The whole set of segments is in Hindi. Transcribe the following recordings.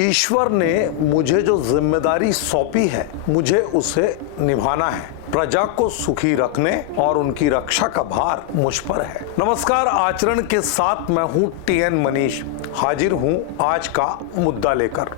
ईश्वर ने मुझे जो जिम्मेदारी सौंपी है, मुझे उसे निभाना है। प्रजा को सुखी रखने और उनकी रक्षा का भार मुझ पर है। नमस्कार, आचरण के साथ मैं हूं TN मनीष, हाजिर हूं आज का मुद्दा लेकर।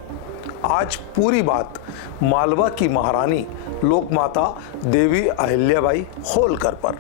आज पूरी बात मालवा की महारानी लोकमाता देवी अहिल्याबाई होलकर पर,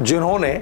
जिन्होंने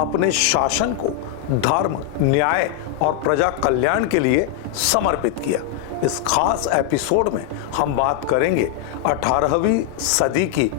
अपने शासन को धर्म, न्याय और प्रजा कल्याण के लिए समर्पित किया। इस खास एपिसोड में हम बात करेंगे 18वीं सदी की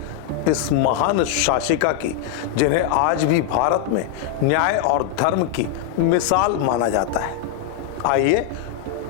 इस महान शासिका की, जिन्हें आज भी भारत में न्याय और धर्म की मिसाल माना जाता है। आइए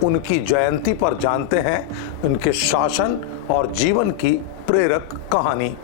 उनकी जयंती पर जानते हैं उनके शासन और जीवन की प्रेरक कहानी।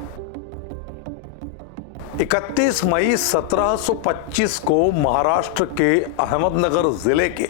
31 मई 1725 को महाराष्ट्र के अहमदनगर जिले के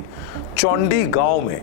चौंडी गांव में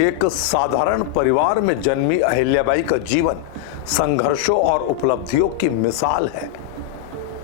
एक साधारण परिवार में जन्मी अहिल्याबाई का जीवन संघर्षों और उपलब्धियों की मिसाल है।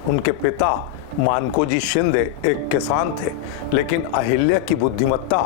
उनके पिता मानकोजी शिंदे एक किसान थे, लेकिन अहिल्या की बुद्धिमत्ता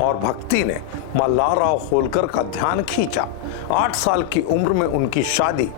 और भक्ति ने मल्हारराव होलकर का ध्यान खींचा। 8 साल की उम्र में उनकी शादी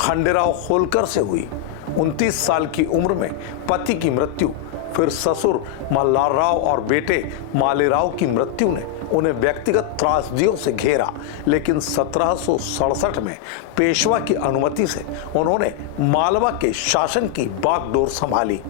खंडेराव होलकर से हुई। 29 साल की उम्र में पति की मृत्यु, फिर ससुर मल्हारराव और बेटे मालेराव की मृत्यु ने उन्हें व्यक्तिगत त्रासदियों से घेरा, लेकिन 1767 में पेशवा की अनुमति से उन्होंने मालवा के शासन की बागडोर संभाली।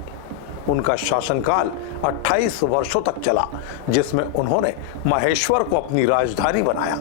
उनका शासनकाल 28 वर्षों तक चला, जिसमें उन्होंने महेश्वर को अपनी राजधानी बनाया।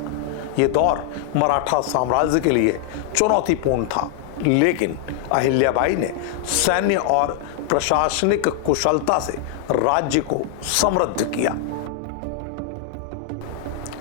ये दौर मराठा साम्राज्य के लिए चुनौतीपूर्ण था, लेकिन अहिल्याबाई ने सैन्य और प्रशासनिक कुशलता से राज्य को समृद्ध किया।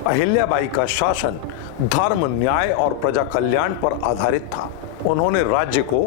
अहिल्याबाई का शासन धर्म, न्याय और प्रजा कल्याण पर आधारित था। उन्होंने राज्य को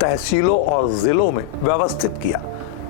तहसीलों और जिलों में व्यवस्थित किया,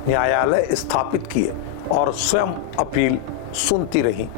न्यायालय स्थापित किए और स्वयं अपील सुनती रहीं।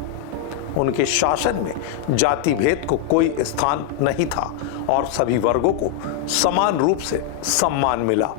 उनके शासन में जाति भेद को कोई स्थान नहीं था और सभी वर्गों को समान रूप से सम्मान मिला।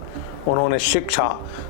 उन्होंने शिक्षा,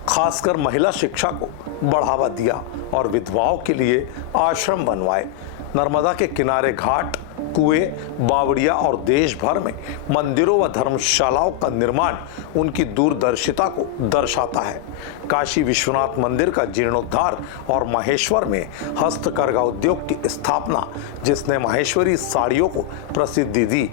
खासकर महिला शिक्षा को बढ़ावा दिया और विधवाओं के लिए आश्रम बनवाए। नर्मदा के किनारे घाट, कुएं, बावड़िया और देश भर में मंदिरों व धर्मशालाओं का निर्माण उनकी दूरदर्शिता को दर्शाता है। काशी विश्वनाथ मंदिर का जीर्णोद्धार और महेश्वर में हस्तकरघा उद्योग की स्थापना, जिसने माहेश्वरी साड़ियों को प्रसिद्धि दी,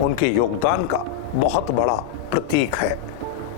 उनके योगदान का बहुत बड़ा प्रतीक है।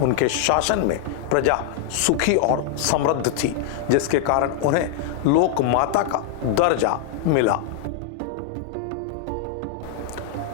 उनके शासन में प्रजा सुखी और समृद्ध थी, जिसके कारण उन्हें लोक माता का दर्जा मिला।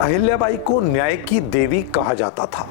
अहिल्याबाई को न्याय की देवी कहा जाता था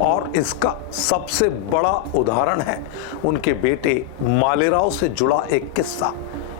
और इसका सबसे बड़ा उदाहरण है उनके बेटे मालेराव से जुड़ा एक किस्सा।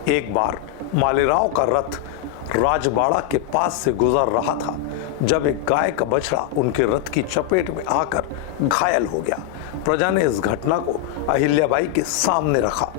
एक बार मालेराव का रथ राजबाड़ा के पास से गुजर रहा था, जब एक गाय का बछड़ा उनके रथ की चपेट में आकर घायल हो गया। प्रजा ने इस घटना को अहिल्याबाई के सामने रखा।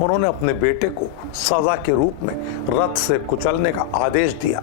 उन्होंने अपने बेटे को सजा के रूप में रथ से कुचलने का आदेश दिया,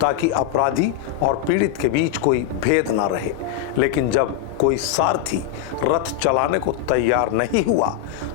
ताकि अपराधी और पीड़ित के बीच कोई भेद ना रहे। लेकिन जब कोई सारथी रथ चलाने को तैयार नहीं हुआ,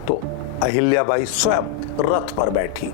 तो अहिल्याबाई स्वयं रथ पर बैठी।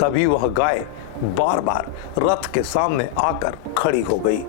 तभी वह गाय बार बार रथ के सामने आकर खड़ी हो गई,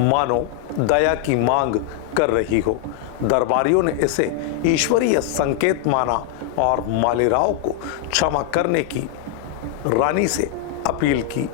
मानो दया की मांग कर रही हो। दरबारियों ने इसे ईश्वरीय संकेत माना और मालेराव को क्षमा करने की रानी से अपील की।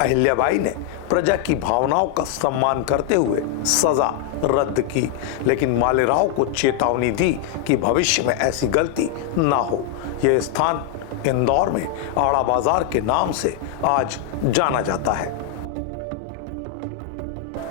अहिल्याबाई ने प्रजा की भावनाओं का सम्मान करते हुए सजा रद्द की, लेकिन मालेराव को चेतावनी दी कि भविष्य में ऐसी गलती ना हो। यह स्थान इंदौर में आड़ा बाजार के नाम से आज जाना जाता है।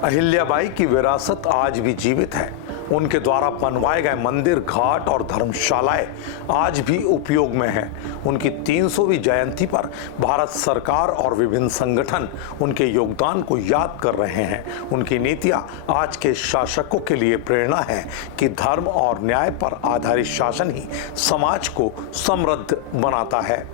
अहिल्याबाई की विरासत आज भी जीवित है। उनके द्वारा बनवाए गए मंदिर, घाट और धर्मशालाएं आज भी उपयोग में हैं। उनकी 300वीं जयंती पर भारत सरकार और विभिन्न संगठन उनके योगदान को याद कर रहे हैं। उनकी नीतियां आज के शासकों के लिए प्रेरणा है कि धर्म और न्याय पर आधारित शासन ही समाज को समृद्ध बनाता है।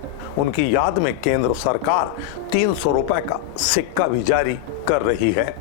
उनकी याद में केंद्र सरकार 300 रुपए का सिक्का भी जारी कर रही है।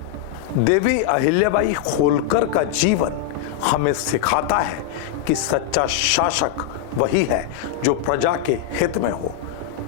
देवी अहिल्याबाई होलकर का जीवन हमें सिखाता है कि सच्चा शासक वही है जो प्रजा के हित में हो।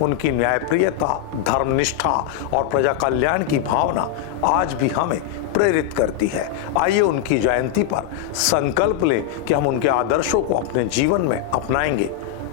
उनकी न्यायप्रियता, धर्मनिष्ठा और प्रजा कल्याण की भावना आज भी हमें प्रेरित करती है। आइए उनकी जयंती पर संकल्प लें कि हम उनके आदर्शों को अपने जीवन में अपनाएंगे।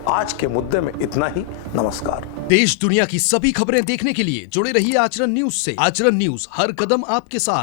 आज के मुद्दे में इतना ही। नमस्कार। देश दुनिया की सभी खबरें देखने के लिए जुड़े रहिए आचरण न्यूज से। आचरण न्यूज, हर कदम आपके साथ।